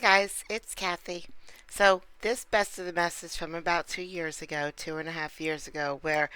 guys, it's Kathy. So, this best of the mess is from about 2 years ago, 2.5 years ago, where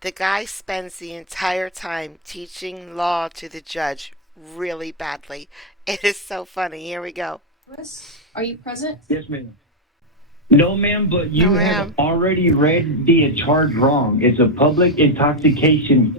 the guy spends the entire time teaching law to the judge really badly. It is so funny. Here we go. Louis, are you present? Yes, ma'am. No, ma'am, but No, you have ma'am. already read the charge wrong. It's a public intoxication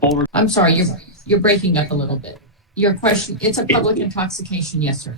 forward. I'm sorry, you're breaking up a little bit. Your question, it's a public intoxication, yes, sir.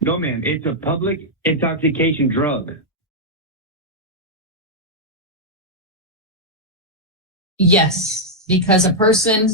No, ma'am, it's a public intoxication drug. Yes, because a person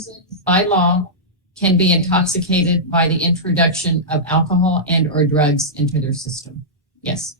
by law can be intoxicated by the introduction of alcohol and or drugs into their system. Yes.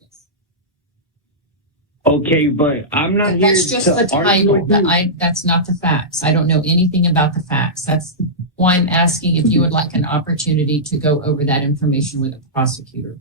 Okay, but I'm not here That's just to the argue title. with you. That's not the facts. I don't know anything about the facts. That's why I'm asking if you would like an opportunity to go over that information with a prosecutor.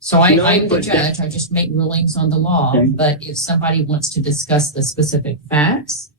So No, I'm the but judge. I just make rulings on the law. Okay. But if somebody wants to discuss the specific facts,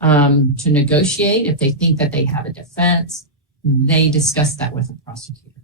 to negotiate, if they think that they have a defense, they discuss that with a prosecutor.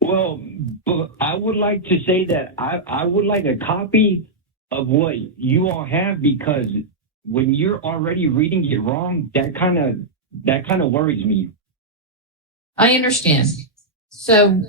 Well, but I would like to say that I would like a copy of what you all have, because when you're already reading it wrong, that kind of worries me. I understand. So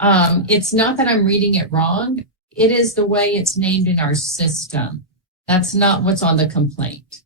it's not that I'm reading it wrong. It is the way it's named in our system. That's not what's on the complaint.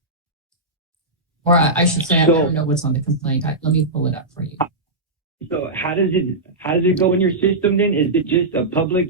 Or I should say, I don't know what's on the complaint. Let me pull it up for you. So how does it go in your system then? Is it just a public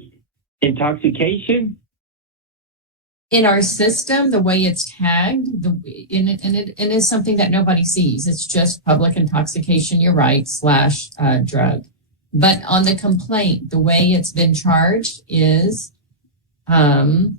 intoxication? In our system, the way it's tagged, it is something that nobody sees. It's just public intoxication, you're right, / drug. But on the complaint, the way it's been charged is while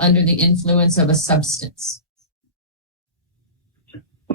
under the influence of a substance.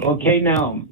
Okay, now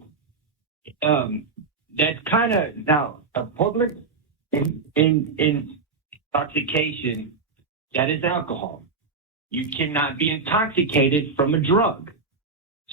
that's kind of now a public intoxication. That is alcohol. You cannot be intoxicated from a drug.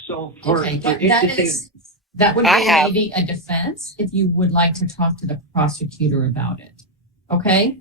So that would I be have. maybe a defense if you would like to talk to the prosecutor about it. Okay?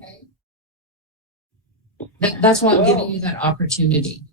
That's why I'm giving you that opportunity.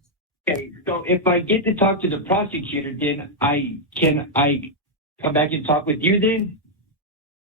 Okay, so if I get to talk to the prosecutor, then I come back and talk with you then?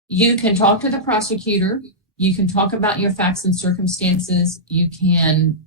You can talk to the prosecutor. You can talk about your facts and circumstances. You can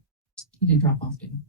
drop off, didn't you?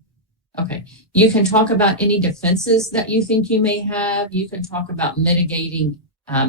Okay. You can talk about any defenses that you think you may have. You can talk about mitigating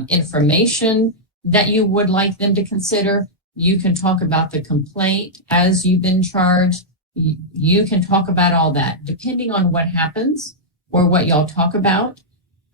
information that you would like them to consider. You can talk about the complaint as you've been charged. You can talk about all that. Depending on what happens or what y'all talk about,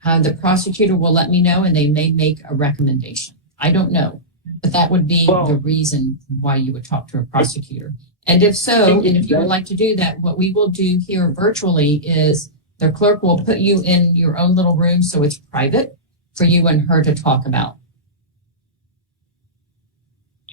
the prosecutor will let me know and they may make a recommendation. I don't know, but that would be the reason why you would talk to a prosecutor. And if so, and if you would like to do that, what we will do here virtually is the clerk will put you in your own little room so it's private for you and her to talk about.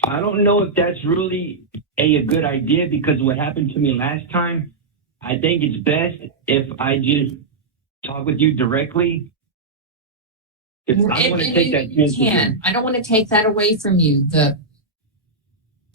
I don't know if that's really a good idea, because what happened to me last time, I think it's best if I just talk with you directly. I don't want to take that chance. I don't want to take that away from you. The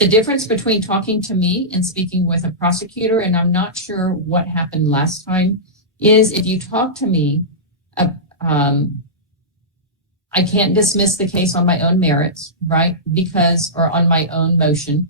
difference between talking to me and speaking with a prosecutor, and I'm not sure what happened last time, is if you talk to me, I can't dismiss the case on my own merits, right? Or on my own motion,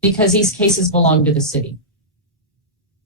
because these cases belong to the city.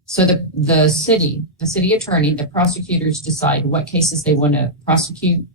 So the city attorney, the prosecutors decide what cases they want to prosecute,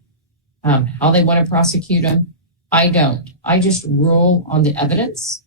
how they want to prosecute them. I don't. I just rule on the evidence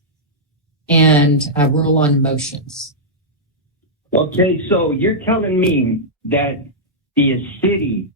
and rule on motions. Okay, so you're telling me that the city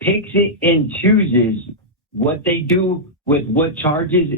picks it and chooses what they do with what charges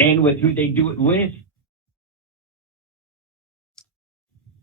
and with who they do it with?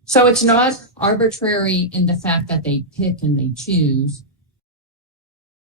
So it's not arbitrary in the fact that they pick and they choose.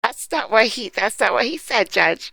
That's not what he said, Judge.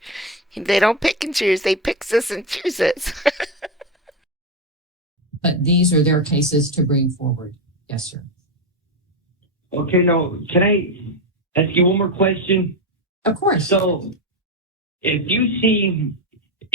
They don't pick and choose. They picks and chooses. But these are their cases to bring forward. Yes, sir. Okay, now, can I ask you one more question? Of course. So if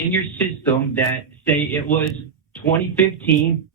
in your system that say it was 2015.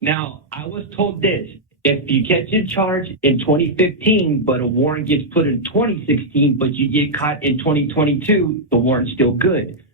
Now, I was told this. If you catch a charge in 2015, but a warrant gets put in 2016, but you get caught in 2022, the warrant's still good.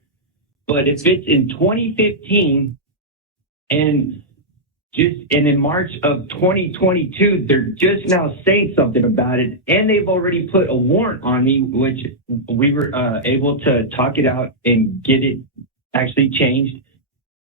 But if it's in 2015 and in March of 2022, they're just now saying something about it, and they've already put a warrant on me, which we were able to talk it out and get it actually changed,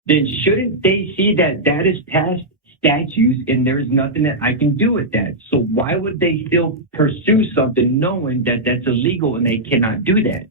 then shouldn't they see that that is past statutes and there's nothing that I can do with that? So why would they still pursue something knowing that that's illegal and they cannot do that?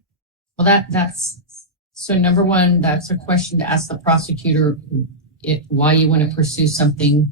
Well, that's so number one, that's a question to ask the prosecutor why you want to pursue something.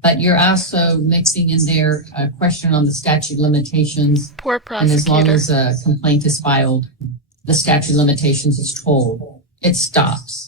But you're also mixing in there a question on the statute limitations. Poor And as long prosecutor. as a complaint is filed, the statute limitations is told, it stops.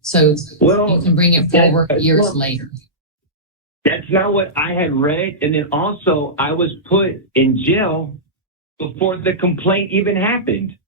So you can bring it forward years later. That's not what I had read. And then also, I was put in jail before the complaint even happened,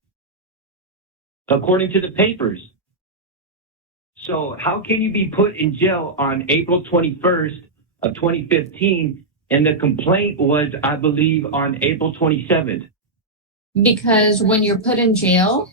according to the papers. So how can you be put in jail on April 21st of 2015 and the complaint was, I believe, on April 27th? Because when you're put in jail,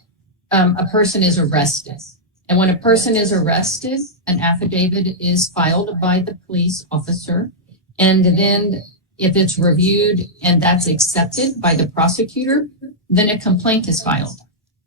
a person is arrested. And when a person is arrested, an affidavit is filed by the police officer. And then if it's reviewed and that's accepted by the prosecutor, then a complaint is filed.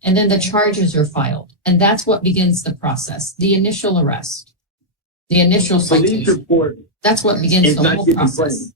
And then the charges are filed. And that's what begins the process, the initial arrest, the initial Police citation. report. That's what begins the whole process.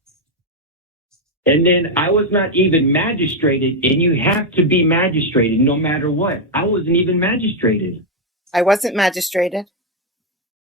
And then I was not even magistrated, and you have to be magistrated no matter what. I wasn't even magistrated. I wasn't magistrated.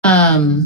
Okay.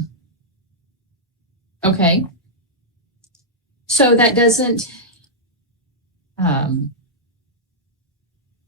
So that doesn't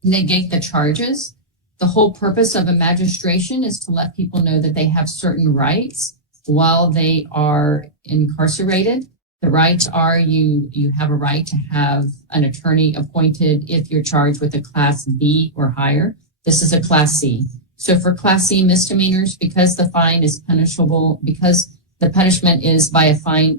negate the charges. The whole purpose of a magistration is to let people know that they have certain rights while they are incarcerated. The rights are you have a right to have an attorney appointed if you're charged with a Class B or higher. This is a Class C. So for Class C misdemeanors, because the fine is punishable, because the punishment is by a fine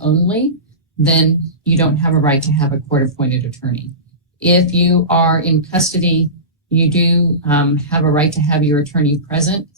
only, then you don't have a right to have a court-appointed attorney. If you are in custody, you do have a right to have your attorney present,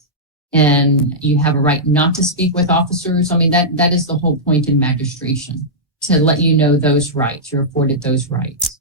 and you have a right not to speak with officers. I mean, that is the whole point in magistration, to let you know those rights. You're afforded those rights.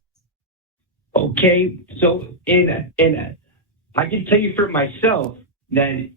Okay, so I can tell you for myself that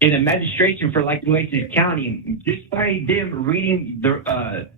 in a magistration for like Nueces County, just by them reading the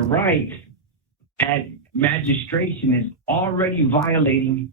rights at magistration is already violating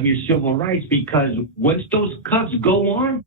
your civil rights, because once those cuffs go on,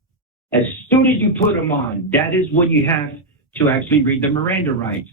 as soon as you put them on, that is when you have to actually read the Miranda rights.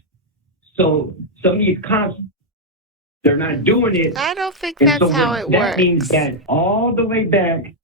So some of these cops, they're not doing it. I don't think And that's so how it that works. means that all the way back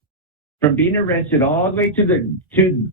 from being arrested all the way to the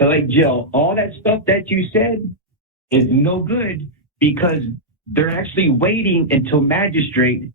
like jail, all that stuff that you said is no good, because they're actually waiting until magistrate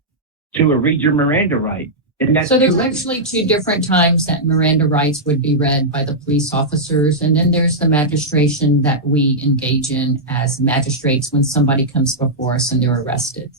to read your Miranda right. And that's So there's correct. actually two different times that Miranda rights would be read by the police officers. And then there's the magistration that we engage in as magistrates when somebody comes before us and they're arrested.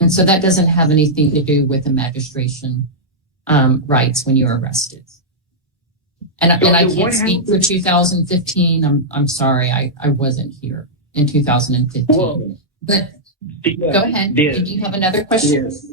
And so that doesn't have anything to do with the magistration rights when you're arrested. And I can't speak for 2015. I'm sorry, I wasn't here in 2015. Whoa. But Yeah, go ahead. yeah. Did you have another question? Yes.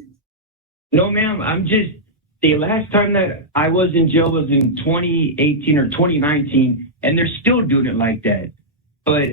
No, ma'am. I'm just, the last time that I was in jail was in 2018 or 2019, and they're still doing it like that. But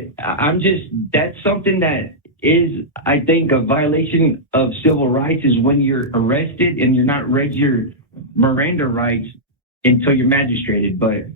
that's something that is, I think, a violation of civil rights, is when you're arrested and you're not read your Miranda rights until you're magistrated. But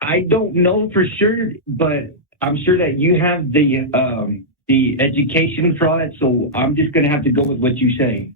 I don't know for sure, but I'm sure that you have the education for all that, so I'm just going to have to go with what you say.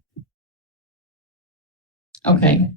Okay.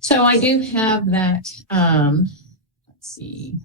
So I do have that. Let's see.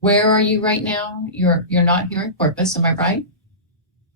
Where are you right now? You're not here in Corpus, am I right?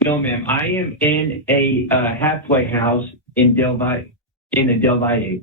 No, ma'am. I am in a halfway house in Del Valle.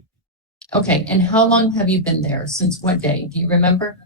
Okay, and how long have you been there? Since what day? Do you remember?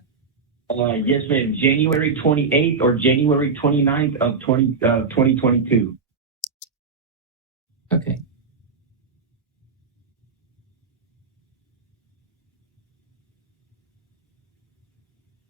Yes, ma'am. January 28th or January 29th of 2022. Okay.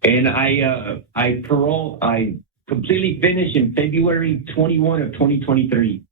And I completely finished in February 21 of 2023.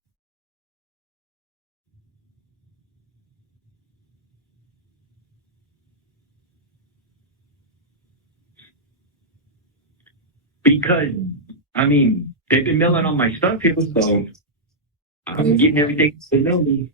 Because, I mean, they've been mailing all my stuff here, so I'm getting everything to know me.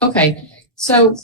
Okay, so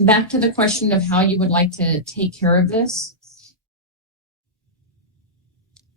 back to the question of how you would like to take care of this.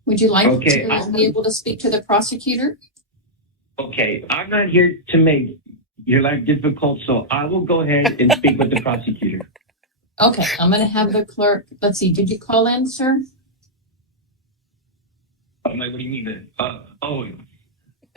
Would you like to be able to speak to the prosecutor? Okay, I'm not here to make your life difficult, so I will go ahead and speak with the prosecutor. Okay, I'm going to have the clerk. Let's see, did you call in, sir? I'm like, what do you mean then?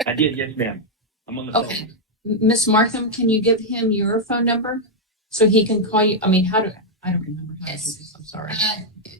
I did, yes, ma'am. I'm on the phone. Okay. Miss Markham, can you give him your phone number so he can call you? I mean, I don't remember how to do this. I'm sorry.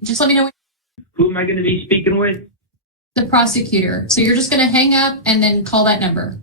Just let me know when Who am I going to be speaking with? the prosecutor. So you're just going to hang up and then call that number.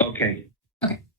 Okay.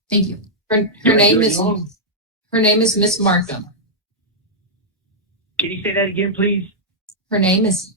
Thank you. Her name is Miss Markham. Can you say that again, please? Her name is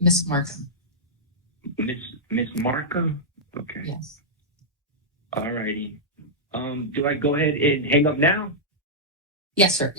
Miss Markham. Miss Markham? Okay. Yes. All righty. Do I go ahead and hang up now? Yes, sir.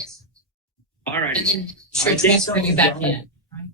All righty. And then she'll I think transfer so. you back in. Right?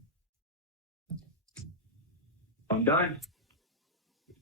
I'm done.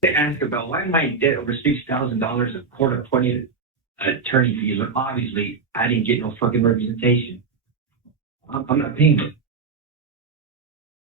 To ask about why am I in debt over $6,000 of court-appointed attorney fees when obviously I didn't get no fucking representation. I'm not paying it.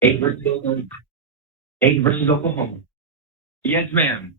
8 versus Oklahoma. Yes, ma'am.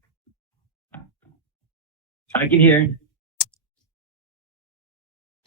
I can hear.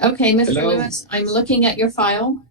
Okay, Mr. Hello? Lewis, I'm looking at your file.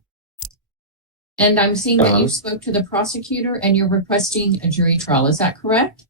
And I'm seeing that you spoke to the prosecutor and you're requesting a jury trial. Is that correct?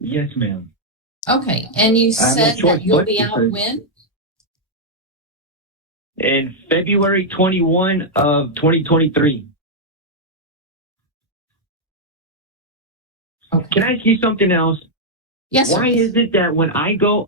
Yes, ma'am. Okay, and you I have no said choice that you'll but be to out pay. when? In February 21 of 2023. Okay. Can I ask you something else? Yes, sir. Why is it that when I go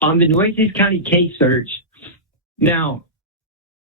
on the Nueces County case search, now,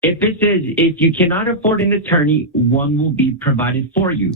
if it says if you cannot afford an attorney, one will be provided for you.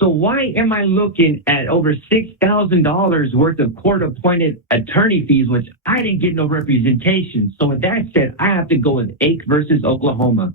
So why am I looking at over $6,000 worth of court-appointed attorney fees, which I didn't get no representation? So with that said, I have to go with Ake versus Oklahoma.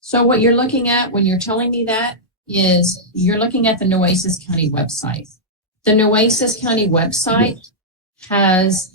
So what you're looking at when you're telling me that is you're looking at the Nueces County website. The Nueces County website has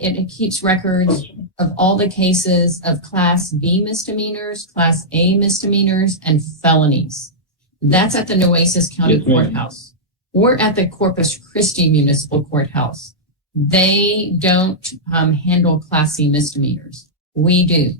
it keeps records of all the cases of Class B misdemeanors, Class A misdemeanors, and felonies. That's at the Nueces County Yes, ma'am. Courthouse. We're at the Corpus Christi Municipal Courthouse. They don't handle Class C misdemeanors. We do.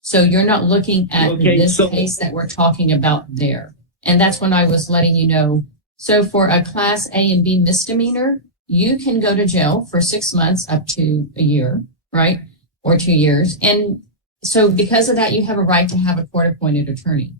So you're not looking at this case that we're talking about there. And that's when I was letting you know. So for a Class A and B misdemeanor, you can go to jail for 6 months up to a year, right? Or 2 years. And so because of that, you have a right to have a court-appointed attorney.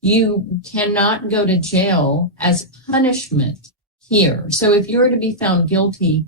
You cannot go to jail as punishment here. So if you were to be found guilty,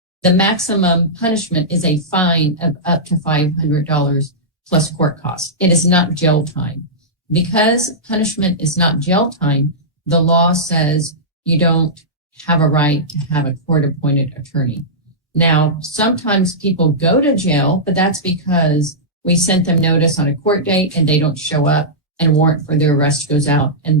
the maximum punishment is a fine of up to $500 plus court costs. It is not jail time. Because punishment is not jail time, the law says you don't have a right to have a court-appointed attorney. Now, sometimes people go to jail, but that's because we sent them notice on a court date and they don't show up and warrant for their arrest goes out. And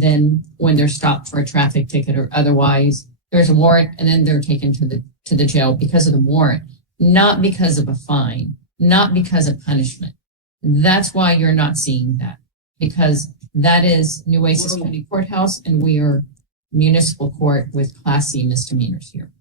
then when they're stopped for a traffic ticket or otherwise, there's a warrant and then they're taken to the jail because of the warrant, not because of a fine, not because of punishment. That's why you're not seeing that, because that is Nueces County Courthouse and we are municipal court with Class C misdemeanors here.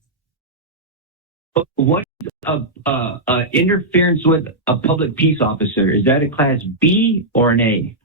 What interference with a public peace officer? Is that a Class B or an A?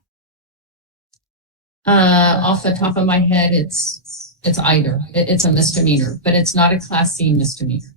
Off the top of my head, it's It's either. It's a misdemeanor, but it's not a Class C misdemeanor.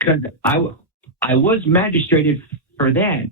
Because I was magistrated for that,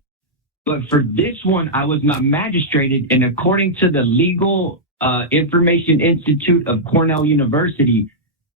but for this one, I was not magistrated. And according to the Legal Information Institute of Cornell University,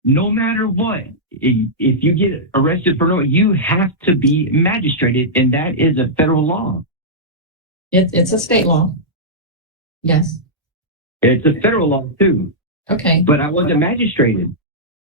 no matter what, if you get arrested for no, you have to be magistrated, and that is a federal law. It's a state law. Yes. It's a federal law too. Okay. But I wasn't magistrated.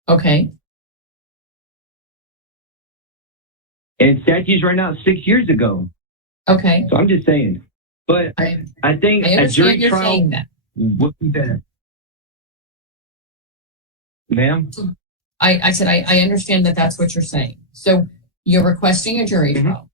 Okay. And statute's right now 6 years ago. Okay. So I'm just saying. But I think I a understand jury you're trial saying that. would be better. Ma'am? I said I understand that that's what you're saying. So you're requesting a jury trial.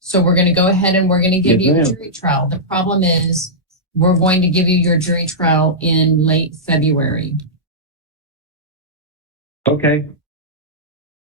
So we're going to go ahead and we're going to give Yes, you a ma'am. jury trial. The problem is we're going to give you your jury trial in late February. Okay.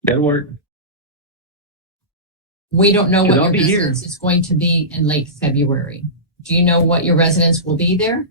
That'll work. We don't know 'Cause what I'll your be here. residence is going to be in late February. Do you know what your residence will be there?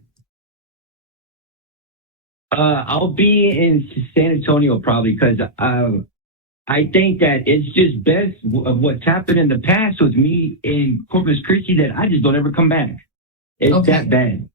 I'll be in San Antonio probably because I think that it's just best of what's happened in the past with me in Corpus Christi that I just don't ever come back. It's Okay. that bad.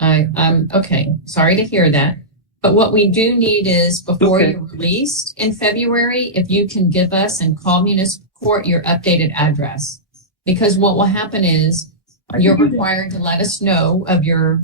I'm okay. Sorry to hear that. But what we do need is before Okay. you're released in February, if you can give us and call municipal court your updated address. Because what will happen is you're required to let us know of your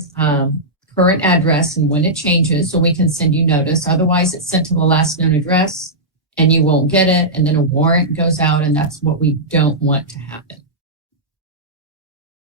current address and when it changes so we can send you notice. Otherwise, it's sent to the last known address and you won't get it. And then a warrant goes out, and that's what we don't want to happen.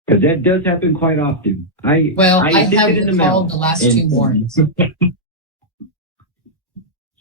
Because that does happen quite often. I have sent it in the mail. recalled the last two warrants.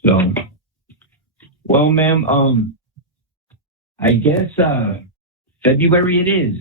So, well, ma'am, I guess February it is.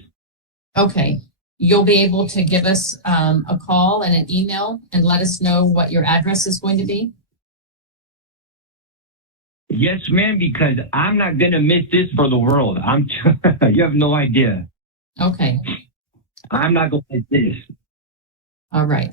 Okay. You'll be able to give us a call and an email and let us know what your address is going to be? Yes, ma'am, because I'm not gonna miss this for the world. You have no idea. Okay. I'm not gonna miss this. All right.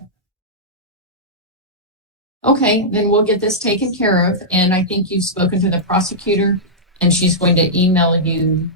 Okay, then we'll get this taken care of. And I think you've spoken to the prosecutor and she's going to email you.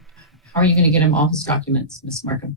How are you going to get him all his documents, Ms. Markham?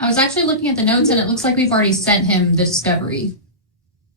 I was actually looking at the notes and it looks like we've already sent him the discovery.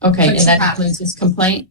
Okay, Which and that happened. includes his complaint?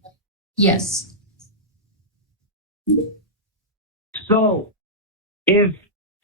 Yes. So,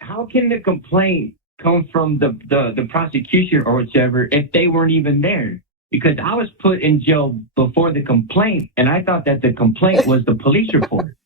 how can the complaint come from the prosecution or whichever if they weren't even there? Because I was put in jail before the complaint, and I thought that the complaint was the police report.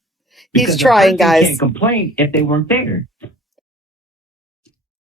He's Because trying, a person guys. can't complain if they weren't there.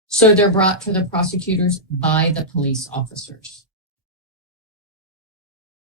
So they're brought to the prosecutors by the police officers.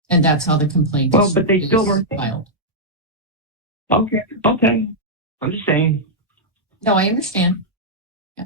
And that's how the complaint Well, is, but they still is weren't there. filed. Okay. I'm just saying. No, I understand. Yeah.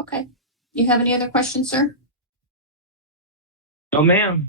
Okay. You have any other questions, sir? No, ma'am.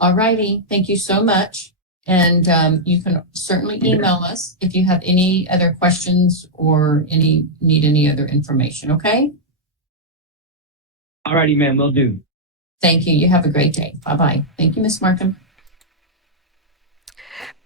All righty. Thank you so much. And you can certainly email us if you have any other questions or need any other information. Okay. All righty, ma'am. Will do. Thank you. You have a great day. Bye-bye. Thank you, Ms. Markham.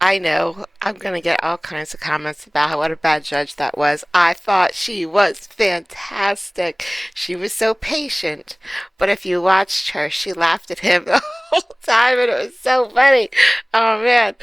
I know I'm going to get all kinds of comments about what a bad judge that was. I thought she was fantastic. She was so patient. But if you watched her, she laughed at him the whole time, and it was so funny. Oh, man.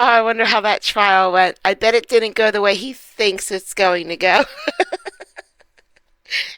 I wonder how that trial went. I bet it didn't go the way he thinks it's going to go.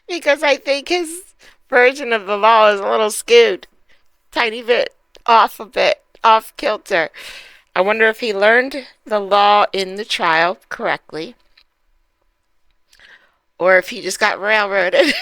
Because I think his version of the law is a little skewed. Tiny bit, off kilter. I wonder if he learned the law in the trial correctly, or if he just got railroaded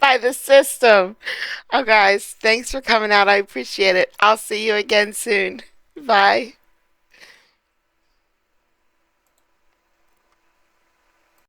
by the system. Oh, guys, thanks for coming out. I appreciate it. I'll see you again soon. Bye.